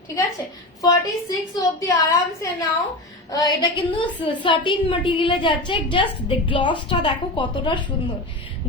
ঠিক আছে। 46 অব্দি আরামসে নাও। এটা কিন্তু সাটিন ম্যাটেরিয়ালে যাচ্ছে। জাস্ট গ্লসটা দেখো কতটা সুন্দর,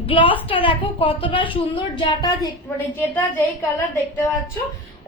গ্লসটা দেখো কতটা সুন্দর। মানে যেটা যেই কালার দেখতে পাচ্ছ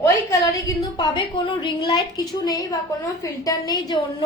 ওই কালারে কিন্তু পাবে। কোনো রিং লাইট কিছু নেই বা কোনো ফিল্টার নেই যে অন্য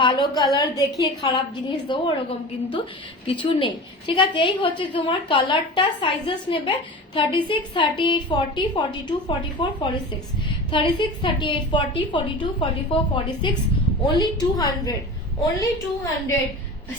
ভালো কালার দেখিয়ে খারাপ জিনিস দেবো, ওরকম কিন্তু কিছু নেই, ঠিক আছে। এই হচ্ছে তোমার কালারটা। সাইজেস নেবে 36, 38, 40, 42, 44, 46, 36, 38, 40, 42, 44, 46, only 200, only 200।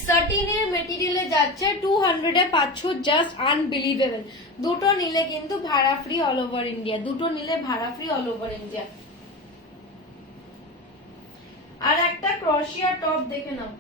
সাটিনের মেটেরিয়ালে যাচ্ছে 200 এ পাচ্ছ, জাস্ট আনবিলিভেবল। দুটো নিলে কিন্তু ভাড়া ফ্রি অল ওভার ইন্ডিয়া, দুটো নিলে ভাড়া ফ্রি অল ওভার ইন্ডিয়া। আর একটা ক্রোশিয়া টপ দেখে নাও,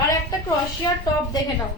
আর একটা ক্রোশিয়া টপ দেখে নাও,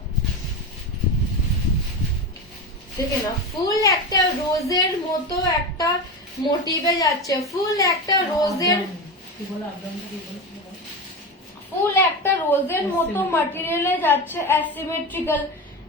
দেখে নাও। ফুল একটা রোজের মতো একটা মোটিভে যাচ্ছে, ফুল একটা রোজের, ফুল একটা রোজের মতো ম্যাটেরিয়ালে যাচ্ছে। অ্যাসিমেট্রিক্যাল,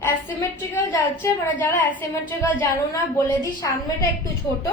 অ্যাসিমেট্রিক্যাল যাচ্ছে। মানে যারা অ্যাসিমেট্রিক্যাল জানো না বলে দিই, সামনেটা একটু ছোট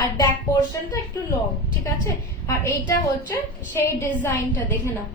আর ব্যাক পোর্শনটা একটু লং, ঠিক আছে। আর এইটা হচ্ছে সেই ডিজাইনটা, দেখে নাও।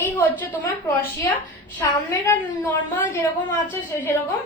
এই হচ্ছে তোমার ক্রোশিয়া। সামনেটা নর্মাল যেরকম আছে সেরকম,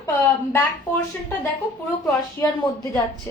ব্যাক পোর্শনটা দেখো পুরো ক্রোশিয়ার মধ্যে যাচ্ছে,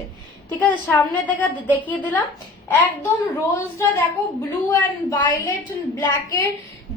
ঠিক আছে। সামনে দেখিয়ে দিলাম। একদম রোজটা দেখো ব্লু অ্যান্ড ভায়োলেট ব্ল্যাক এর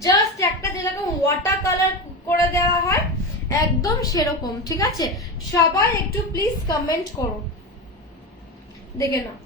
জাস্ট একটা যেরকম ওয়াটার কালার করে দেওয়া হয় একদম সেরকম, ঠিক আছে। সবাই একটু প্লিজ কমেন্ট করো, দেখে নাও।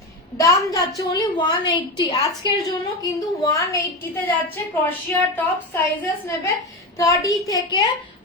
দাম যাচ্ছে অনলি 180 আজকের জন্য, কিন্তু 180 তে যাচ্ছে ক্রোশিয়া টপ। সাইজেস নেবে 30 থেকে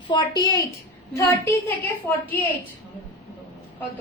48, 30 থেকে 48, কত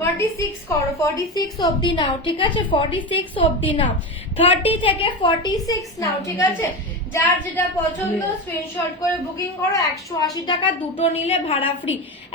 46 করো, 46 অবধি নাও, ঠিক আছে। 46 অবধি নাও, 30 থেকে 46 নাও, ঠিক আছে। যার যেটা পছন্দ স্ক্রিনশট করে বুকিং করো। 180 টাকা দুটো নিলে ভাড়া ফ্রি,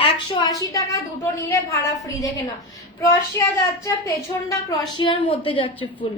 180 টাকা দুটো নিলে ভাড়া ফ্রি। দেখে না, ক্রোশিয়া যাচ্ছে, পেছনটা ক্রোশিয়ার মধ্যে যাচ্ছে ফুল,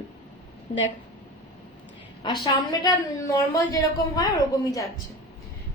দেখ। আর সামনেটা নর্মাল যেরকম হয় ওরকমই যাচ্ছে,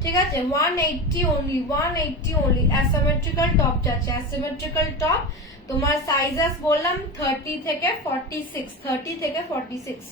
ঠিক আছে। 180 অনলি, 180 অনলি। অ্যাসিমেট্রিক্যাল টপ যাচ্ছে, অ্যাসিমেট্রিক্যাল টপ। তোমার সাইজেস বললাম 30 থেকে 46, 30 থেকে 46।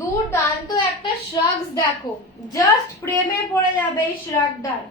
দুর্দান্ত একটা শ্রাগস দেখো, জাস্ট প্রেমে পড়ে যাবে এই শ্রাগটার,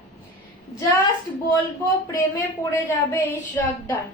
জাস্ট বলবো প্রেমে পড়ে যাবে এই শ্রাগটার।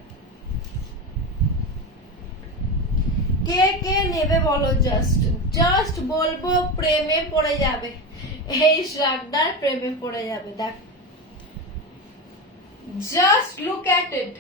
কে কে নেবে বলো, জাস্ট জাস্ট বলবো প্রেমে পড়ে যাবে, এই শ্রাগদার প্রেমে পড়ে যাবে। দেখ, just look at it,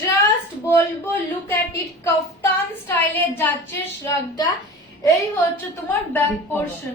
just বলবো লুক এট ইট। কাফতান স্টাইলে যাচ্ছে শ্রাগদা। এই হচ্ছে তোমার ব্যাক পোর্শন,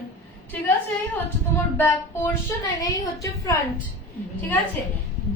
ঠিক আছে, এই হচ্ছে তোমার ব্যাক পোর্শন আর এই হচ্ছে ফ্রন্ট, ঠিক আছে।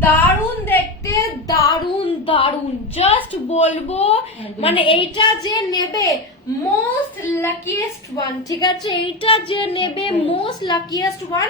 দারুন দেখতে, দারুন দারুন, জাস্ট বলবো মানে এইটা যে নেবে মোস্ট লাকিয়েস্ট ওয়ান, ঠিক আছে, এইটা যে নেবে most luckiest one.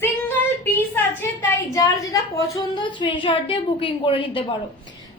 Single piece আছে, তাই যার যেটা পছন্দ স্ক্রিনশট দিয়ে বুকিং করে নিতে পারো।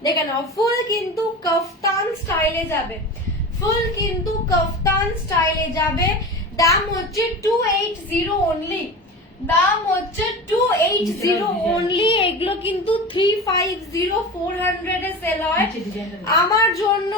দেখে নাও, ফুল কিন্তু কাফতান স্টাইলে যাবে, ফুল কিন্তু কাফতান স্টাইলে যাবে। দাম হচ্ছে 280 অনলি, দাম হচ্ছে 280 অনলি। এগুলো কিন্তু 350 400 এ সেল হয়। আমার জন্য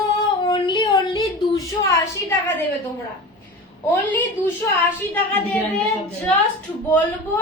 অনলি 280 টাকা দেবে তোমরা, অনলি 280 টাকা দেবে। জাস্ট বলবো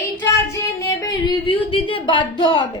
এইটা যে নেবে রিভিউ দিতে বাধ্য হবে,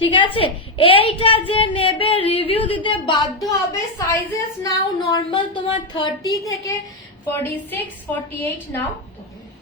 ঠিক আছে, এইটা যে নেবে রিভিউ দিতে বাধ্য হবে। সাইজেস নাও নরমাল তোমার 30 থেকে 46 48 নাও,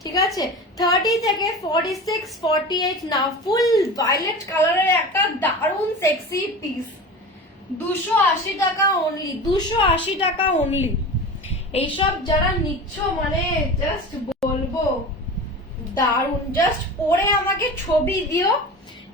ঠিক আছে, 30 থেকে 46 48 নাও। ফুল ভায়োলেট কালারের একটা দারুন সেক্সি পিস, 280 টাকা অনলি, 280 টাকা অনলি। এইসব যারা নিচ্ছ মানে জাস্ট বলবো দারুন, জাস্ট পরে আমাকে ছবি দিও,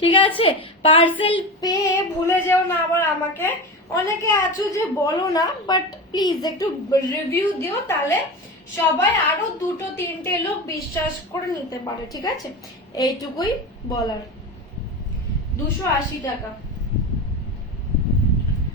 ঠিক আছে, পার্সেল পেয়ে ভুলে যেও না আবার আমাকে। অনেকে আছো যে বলো না, বাট প্লিজ একটু রিভিউ দিও, তাহলে সবাই আরো 2-3টে লোক বিশ্বাস করে নিতে পারে, ঠিক আছে, এইটুকুই বলার। 280 টাকা।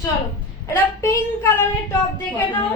চলো, এটা পিঙ্ক কালারের টপ দেখে নাও।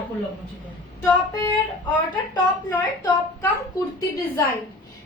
টপের ওটা টপ নয়, টপ কাম কুর্তি ডিজাইন,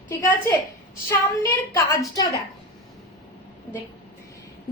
ঠিক আছে। সামনের কাজটা দেখো, দেখো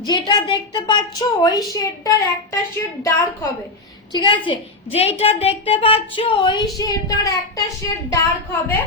যেটা দেখতে পাচ্ছ ওই শেডটার একটা শেড ডার্ক হবে, ঠিক আছে, যেটা দেখতে পাচ্ছ ওই শেডটার একটা শেড ডার্ক হবে।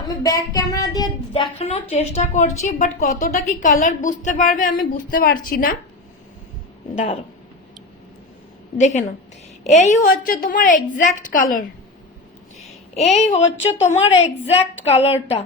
আমি ব্যাক ক্যামেরা দিয়ে দেখানোর চেষ্টা করছি, বাট কতটা কি কালার বুঝতে পারবে আমি বুঝতে পারছি না, দাঁড়ো দেখে নাও। এই হচ্ছে তোমার এক্সাক্ট কালার, এই হচ্ছে তোমার এক্সাক্ট কালারটা,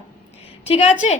ঠিক আছে,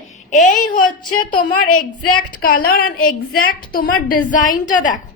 এই হচ্ছে তোমার এক্সাক্ট কালার আর এক্সাক্ট তোমার ডিজাইনটা দেখো,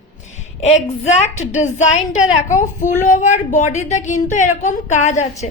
এক্সাক্ট ডিজাইনটা দেখো। ফুল ওভার বডিতে কিন্তু এরকম কাজ আছে,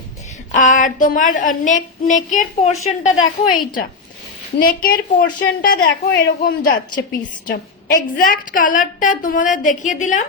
আর তোমার নেকের পোর্শনটা দেখো, এইটা নেকের পোর্শনটা দেখো, এরকম যাচ্ছে পিসটা। এক্সাক্ট কালারটা তোমাদের দেখিয়ে দিলাম,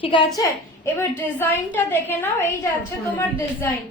ঠিক আছে। এবার ডিজাইনটা দেখে নাও, এই যাচ্ছে তোমার ডিজাইন,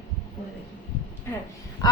হ্যাঁ,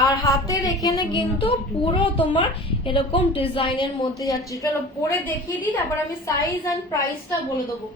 আর হাতের এখানে কিন্তু পুরো তোমার এরকম ডিজাইনের মধ্যে যাচ্ছে। চলো পরে দেখিয়ে দিই, তারপর আমি সাইজ এন্ড প্রাইসটা বলে দেবো।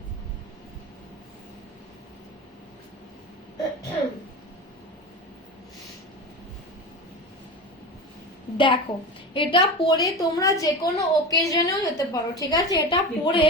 দেখো, এটা পরে তোমরা যে কোনো ওকেশনেও যেতে পারো, ঠিক আছে, এটা পরে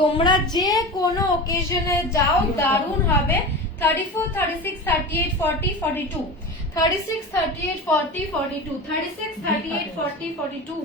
তোমরা যে কোনো ওকেশনে যাও দারুণ হবে। 34 36 38 40 42, 36 38 40 42, 36 38 40 42,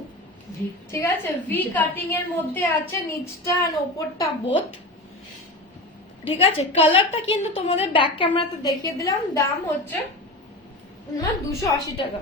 ঠিক আছে। ভি কাটিং এর মধ্যে আছে, নিচটা আর উপরটা বোথ, ঠিক আছে। কালারটা কিন্তু তোমাদের ব্যাক ক্যামেরাতে দেখিয়ে দিলাম। দাম হচ্ছে 280 টাকা,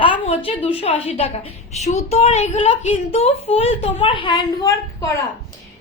দাম হচ্ছে 280 টাকা। সুতোর এগুলো কিন্তু ফুল তোমার হ্যান্ড ওয়ার্ক করা,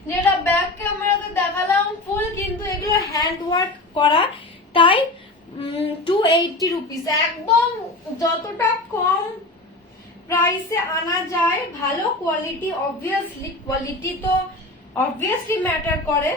যেটা ব্যাক ক্যামেরাতে দেখালাম ফুল কিন্তু এগুলো হ্যান্ড ওয়ার্ক করা, তাই 280 রুপিস। একদম যতটা কম প্রাইসে আনা যায়, ভালো কোয়ালিটি, অবভিয়াসলি কোয়ালিটি তো অবভিয়াসলি ম্যাটার করে।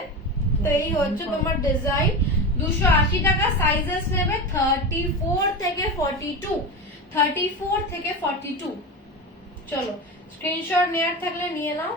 তো এই হচ্ছে তোমার ডিজাইন, 280 টাকা। সাইজেস নেবে 34 থেকে 42, 34 থেকে 42। চলো, স্ক্রিনশট নেয়ার থাকলে নিয়ে নাও।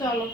চলো,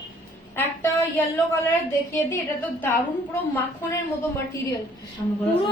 একটা ইয়েলো কালারের দেখিয়ে দিই, এটা তো দারুণ, পুরো মাখনের মতো ম্যাটেরিয়াল, পুরো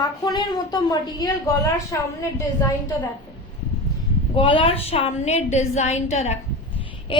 মাখনের মতো ম্যাটেরিয়াল। গলার সামনের ডিজাইনটা দেখো, গলার সামনের ডিজাইনটা দেখো,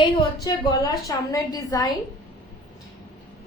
এই হচ্ছে গলার সামনের ডিজাইন,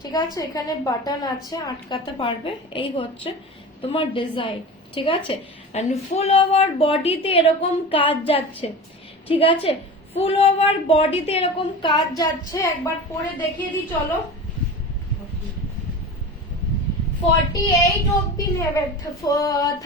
ঠিক আছে। এখানে বাটন আছে, আটকাতে পারবে, এই হচ্ছে তোমার ডিজাইন, ঠিক আছে। ফুল ওভার বডিতে এরকম কাজ যাচ্ছে, ঠিক আছে, ফুল ওভার বডিতে এরকম কাজ যাচ্ছে। একবার পরে দেখিয়ে দিই, চলো। 48 অবধি নেবে,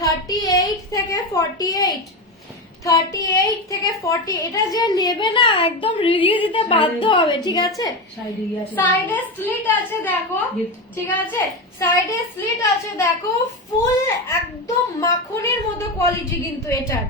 38 থেকে 48, 38 থেকে 40, এটা যে নেবে না একদম রিভিউ দিতে বাধ্য হবে, ঠিক আছে? সাইডে স্লিট আছে দেখো, ঠিক আছে, সাইডে স্লিট আছে দেখো, ফুল একদম মাখনের মতো কোয়ালিটি কিন্তু এটার,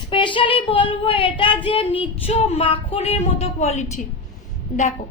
স্পেশালি বলবো এটা যে নিচ্ছ মাখনের মতো কোয়ালিটি, দেখো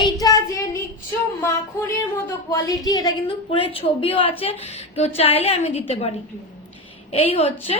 এইটা যে নিচ্ছ মাখনের মতো কোয়ালিটি, এটা কিন্তু পুরো ছবিও আছে, তো চাইলে আমি দিতে পারি। এই হচ্ছে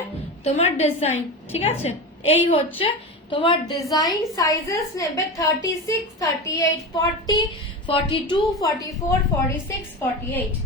তোমার ডিজাইন, ঠিক আছে, এই হচ্ছে তোমার ডিজাইন। সাইজেস নেবে 36, 38, 40, 42, 44, 46, 48,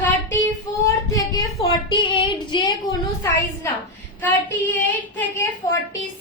34 থেকে 48 যে কোনো সাইজ নাও, 38 থেকে 36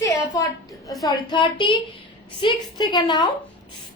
থেকে নাও,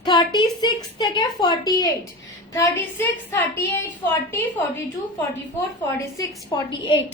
36 থেকে 48, 36, 38, 40, 42, 44, 46, 48,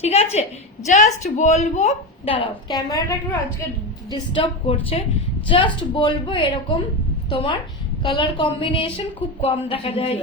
ঠিক আছে? জাস্ট বলবো, দাঁড়াও ক্যামেরাটা একটু আজকে ডিস্টার্ব করছে, জাস্ট বলবো এরকম তোমার কালার কম্বিনেশন খুব কম দেখা যায়,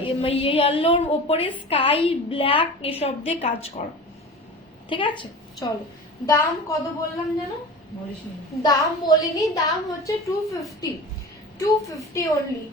ইয়েলোর ওপরে স্কাই ব্ল্যাক এসব দিয়ে কাজ করো, ঠিক আছে? চলো দাম কত বললাম জানো? দাম বলিনি, দাম হচ্ছে 250, 250 অনলি,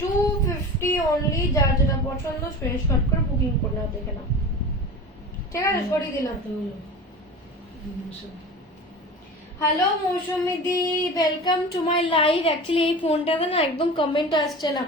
250 অনলি। যার যেটা পছন্দ স্ক্রিনশট করে বুকিং করে নাও, দেখে নাও, ঠিক আছে? সরিয়ে দিলাম। হ্যালো মৌসুমি দি, welcome to my live. Actually এই ফোনটাতে না একদম কমেন্ট আসছে না,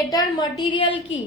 এটার ম্যাটেরিয়াল কি?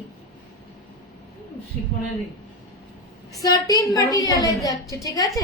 সার্টিন ম্যাটেরিয়ালে যাচ্ছে, ঠিক আছে,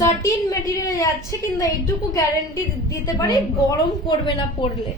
সার্টিন ম্যাটেরিয়ালে যাচ্ছে, কিন্তু এইটুকু গ্যারান্টি দিতে পারি গরম করবে না পরলে,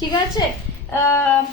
ঠিক আছে?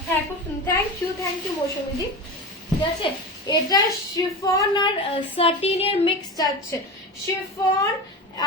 থ্যাংক ইউ মৌসুমি দি, ঠিক আছে? এটা শিফন আর সার্টিনের মিক্স যাচ্ছে, শিফন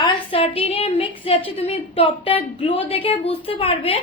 আর সার্টিনের মিক্স যাচ্ছে, তুমি টপটা গ্লো দেখে বুঝতে পারবে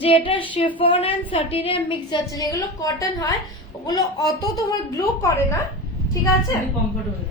যে এটা শিফন এন্ড সার্টিনের মিক্স যাচ্ছে। যেগুলো কটন হয় ওগুলো অত তোমার গ্লো করে না, ঠিক আছে,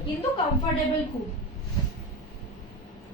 কিন্তু কমফোর্টেবল খুব।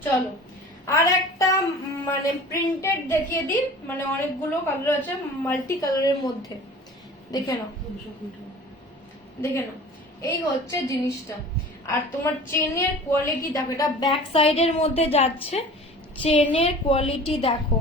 চলো আর একটা মানে প্রিন্টেড দেখিয়ে দিই, মানে অনেকগুলো কালার আছে মাল্টি কালারের মধ্যে, দেখে নাও, দেখে নাও, এই হচ্ছে জিনিসটা। আর তোমার চেনের কোয়ালিটি দেখো, এটা ব্যাক সাইডের মধ্যে যাচ্ছে, চেনের কোয়ালিটি দেখো,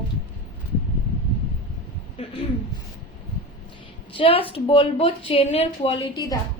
জাস্ট বলবো চেনের কোয়ালিটি দেখো,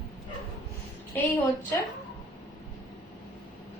এই হচ্ছে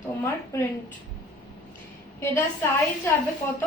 তোমার প্রিন্ট। এটা সাইজ যাবে কত?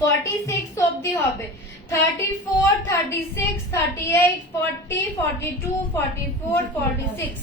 46 অবধি হবে, 34, 36, 38, 40, 42, 44, 46,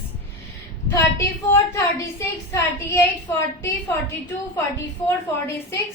34, 36, 38, 40, 42, 44, 46,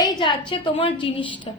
এই যাচ্ছে তোমার জিনিসটা,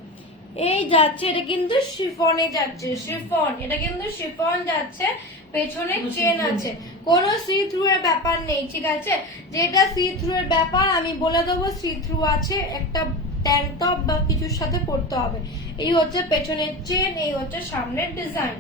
এই যাচ্ছে, এটা কিন্তু শিফনে যাচ্ছে, শিফন, এটা কিন্তু শিফন যাচ্ছে, পেছনে চেন আছে, কোনো সি থ্রু এর ব্যাপার নেই, ঠিক আছে? যেটা সি থ্রু এর ব্যাপার আমি বলে দেবো, সি থ্রু আছে, একটা ট্যাঙ্ক টপ বা কিছুর সাথে পরতে হবে। এই হচ্ছে পেছনের চেন, এই হচ্ছে সামনের ডিজাইন,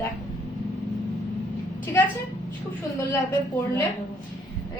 দেখো, ঠিক আছে? খুব সুন্দর লাগবে পরলে।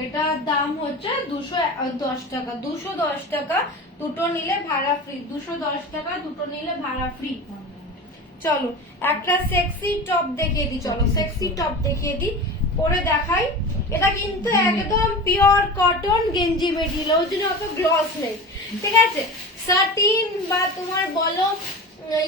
এটার দাম হচ্ছে 210 টাকা, 210 টাকা, দুটো নিলে ভাড়া ফ্রি, 210 টাকা দুটো নিলে ভাড়া ফ্রি। চলো একটা সেক্সি টপ দেখিয়ে দিই, চলো সেক্সি টপ দেখিয়ে দিই, পরে দেখাই। এটা কিন্তু একদম পিওর কটন গেঞ্জি মেটেরিয়াল, ওর জন্য অত গ্লস নেই, ঠিক আছে? সাটিন বা তোমার বলো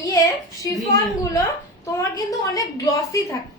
ইয়ে শিফন গুলো তোমার কিন্তু অনেক গ্লসি থাকে,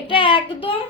এটা একদম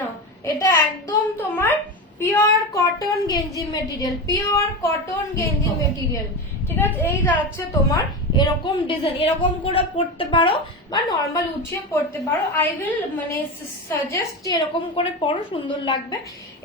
না, এটা একদম তোমার পিওর কটন গেঞ্জি মেটেরিয়াল, পিওর কটন গেঞ্জি মেটেরিয়াল, ঠিক আছে? এই যাচ্ছে তোমার এরকম ডিজাইন, এরকম করে পড়তে পারো বা নর্মাল উঠিয়ে পড়তে পারো, আই উইল মানে সাজেস্ট যে এরকম করে পড়ো, সুন্দর লাগবে।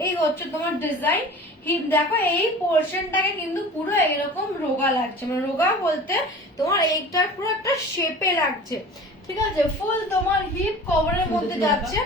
এই হচ্ছে তোমার ডিজাইন। হিপ দেখো, এই পোর্শনটাকে কিন্তু পুরো এরকম রোগা লাগছে, মানে রোগা বলতে তোমার এইটা পুরো একটা শেপে লাগছে, ঠিক আছে? ফুল তোমার হিপ কভারের মধ্যে যাচ্ছে,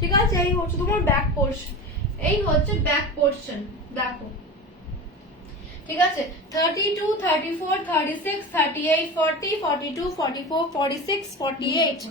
ঠিক আছে? এই হচ্ছে তোমার ব্যাক পোর্শন, এই হচ্ছে ব্যাক পোর্শন, দেখো, ঠিক আছে? 32, 34, 36, 38, 40, 42, 44, 46, 48,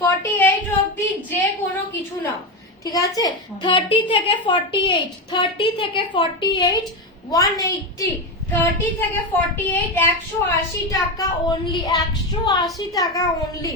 48 অবধি যে কোনো কিছু নাও, ঠিক আছে? 30 থেকে 48, 30 থেকে 48 180, 30 থেকে 48, 180 টাকা অনলি, 180 টাকা অনলি।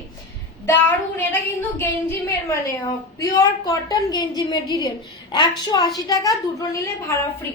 দারুন, এটা কিন্তু গেঞ্জি মানে পিওর কটন গেঞ্জি মেটেরিয়াল। 180 টাকা, দুটো নিলে ভাড়া ফ্রি।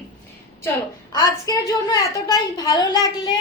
চলো আজকের জন্য এতটাই, ভালো লাগলে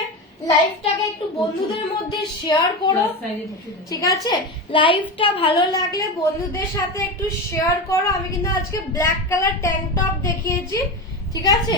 লাইভটাকে একটু বন্ধুদের মধ্যে শেয়ার করো, ঠিক আছে? লাইভটা ভালো লাগলে বন্ধুদের সাথে একটু শেয়ার করো। আমি কিন্তু আজকে ব্ল্যাক কালার ট্যাঙ্ক টপ দেখিয়েছি, ঠিক আছে?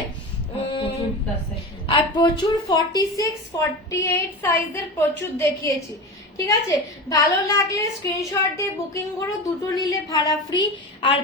আর প্রচুর 46, 48 সাইজের প্রচুর দেখিয়েছি, ঠিক আছে? ভালো লাগলে স্ক্রিনশট দিয়ে বুকিং করো, দুটো নিলে ভাড়া ফ্রি। আর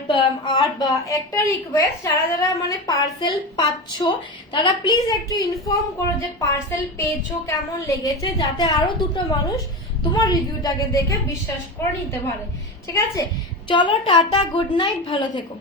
একটা রিকোয়েস্ট, যারা যারা মানে পার্সেল পাচ্ছ তারা প্লিজ একটু ইনফর্ম করো যে পার্সেল পেয়েছো, কেমন লেগেছে, যাতে আরো দুটো মানুষ তোমার রিভিউটাকে দেখে বিশ্বাস করে নিতে পারে, ঠিক আছে? চলো টাটা, গুড নাইট, ভালো থেকো।